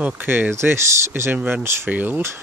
Okay, this is in Wrensfield.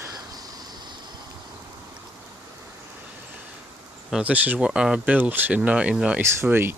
Now this is what I built in 1993.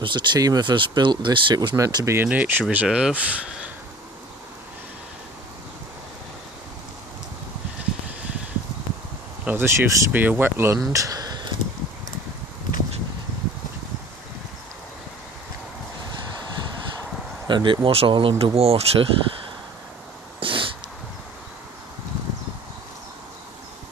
As the team of us built this, it was meant to be a nature reserve. Now this used to be a wetland. And it was all underwater.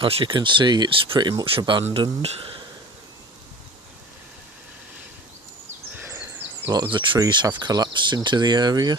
As you can see, it's pretty much abandoned. A lot of the trees have collapsed into the area.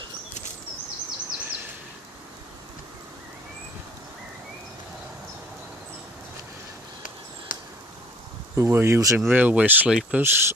We were using railway sleepers.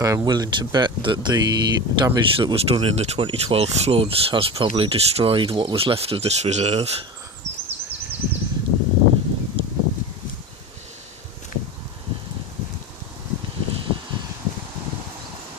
I'm willing to bet that the damage that was done in the 2012 floods has probably destroyed what was left of this reserve.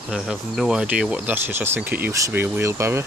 I have no idea what that is. I think it used to be a wheelbarrow.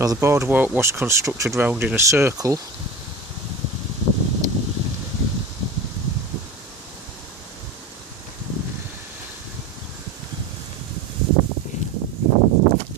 Now the boardwalk was constructed round in a circle.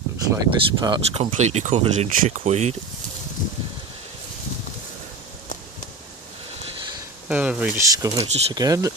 Looks like this part's completely covered in chickweed. I've rediscovered it again.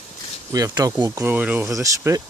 We have dogwood growing over this bit.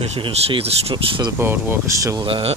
As you can see, the struts for the boardwalk are still there.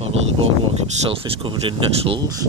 Although the boardwalk itself is covered in nettles.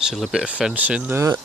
Still a bit of fence in there.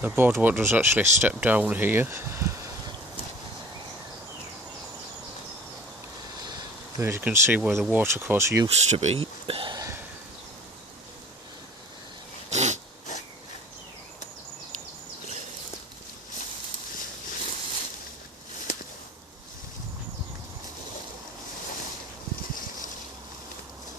The boardwalk does actually step down here. As you can see where the watercourse used to be.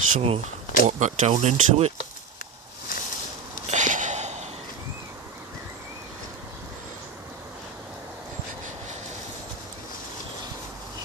So we'll walk back down into it.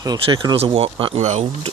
So we'll take another walk back round.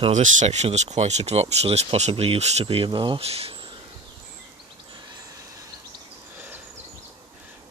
Now this section there's quite a drop, so this possibly used to be a marsh.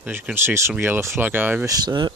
As you can see, some yellow flag iris there.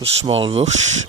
A small rush.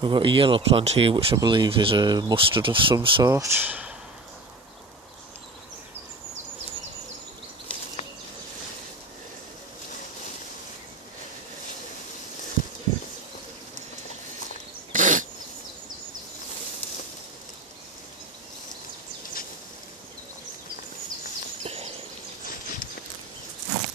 We've got a yellow plant here which I believe is a mustard of some sort.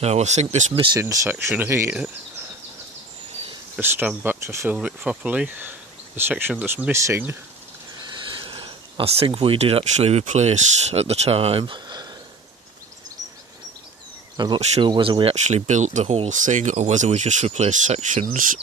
Now I think this missing section here, just stand back to film it properly, the section that's missing, I think we did actually replace at the time. I'm not sure whether we actually built the whole thing or whether we just replaced sections.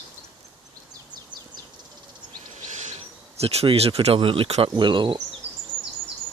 The trees are predominantly cracked willow,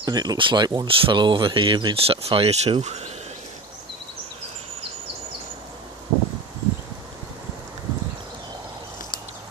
and it looks like one's fell over here and been set fire to.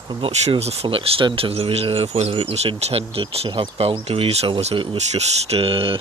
I'm not sure of the full extent of the reserve, whether it was intended to have boundaries or whether it was just to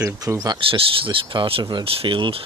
improve access to this part of Wrensfield.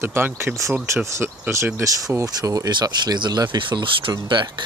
The bank in front of us in this photo is actually the levee for Lustrum Beck.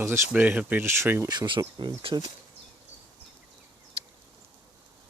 Now this may have been a tree which was uprooted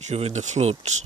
during the floods.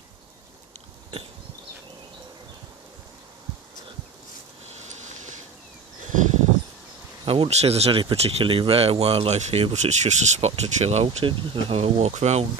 I wouldn't say there's any particularly rare wildlife here, but it's just a spot to chill out in and have a walk around.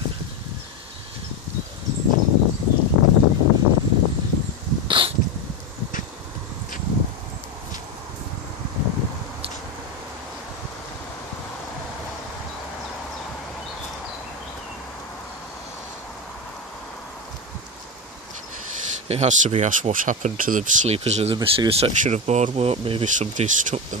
It has to be asked what happened to the sleepers in the missing section of boardwalk. Maybe somebody's took them.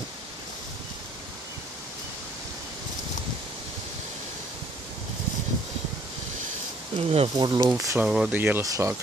We have one lone flower on the yellow flag.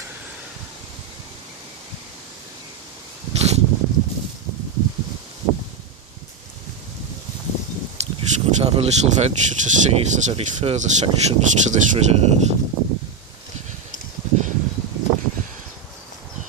Just going to have a little venture to see if there's any further sections to this reserve.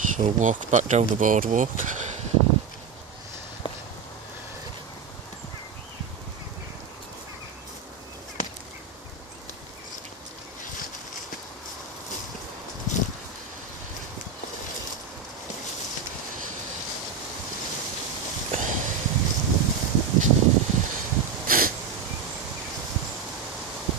So walk back down the boardwalk.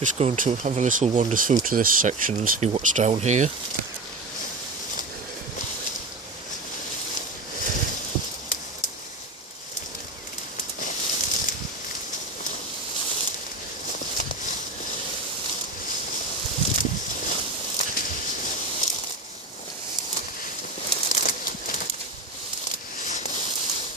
Just going to have a little wander through to this section and see what's down here.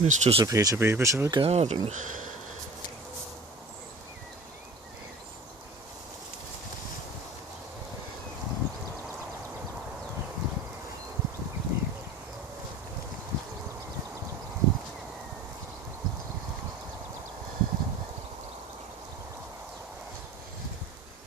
This does appear to be a bit of a garden.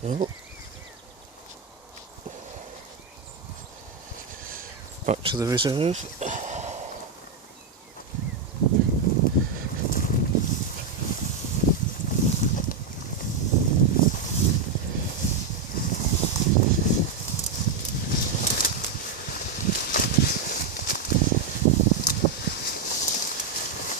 Well, back to the reserve.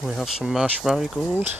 We have some marsh marigold.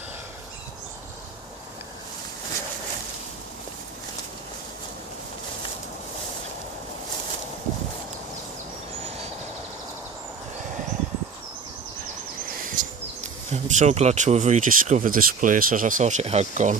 I'm so glad to have rediscovered this place, as I thought it had gone.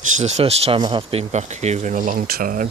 This is the first time I have been back here in a long time.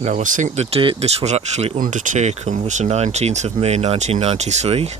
Now I think the date this was actually undertaken was the 19th of May 1993.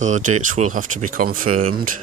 Though the dates will have to be confirmed.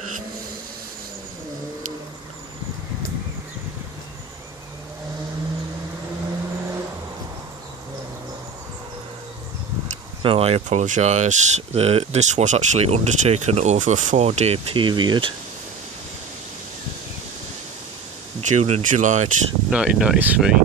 No, I apologise. This was actually undertaken over a 4-day period. June and July 1993.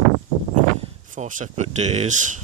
4 separate days.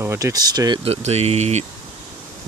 Now I did state that the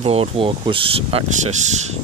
boardwalk was access,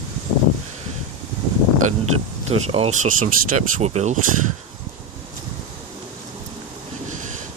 and there's also some steps were built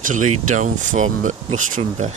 to lead down from Lustrum Beck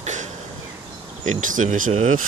into the reserve.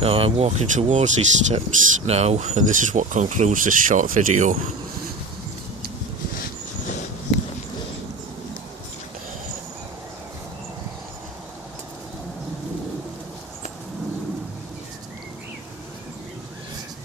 Now I'm walking towards these steps now, and this is what concludes this short video.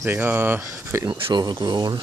They are pretty much overgrown.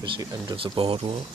This is the end of the boardwalk.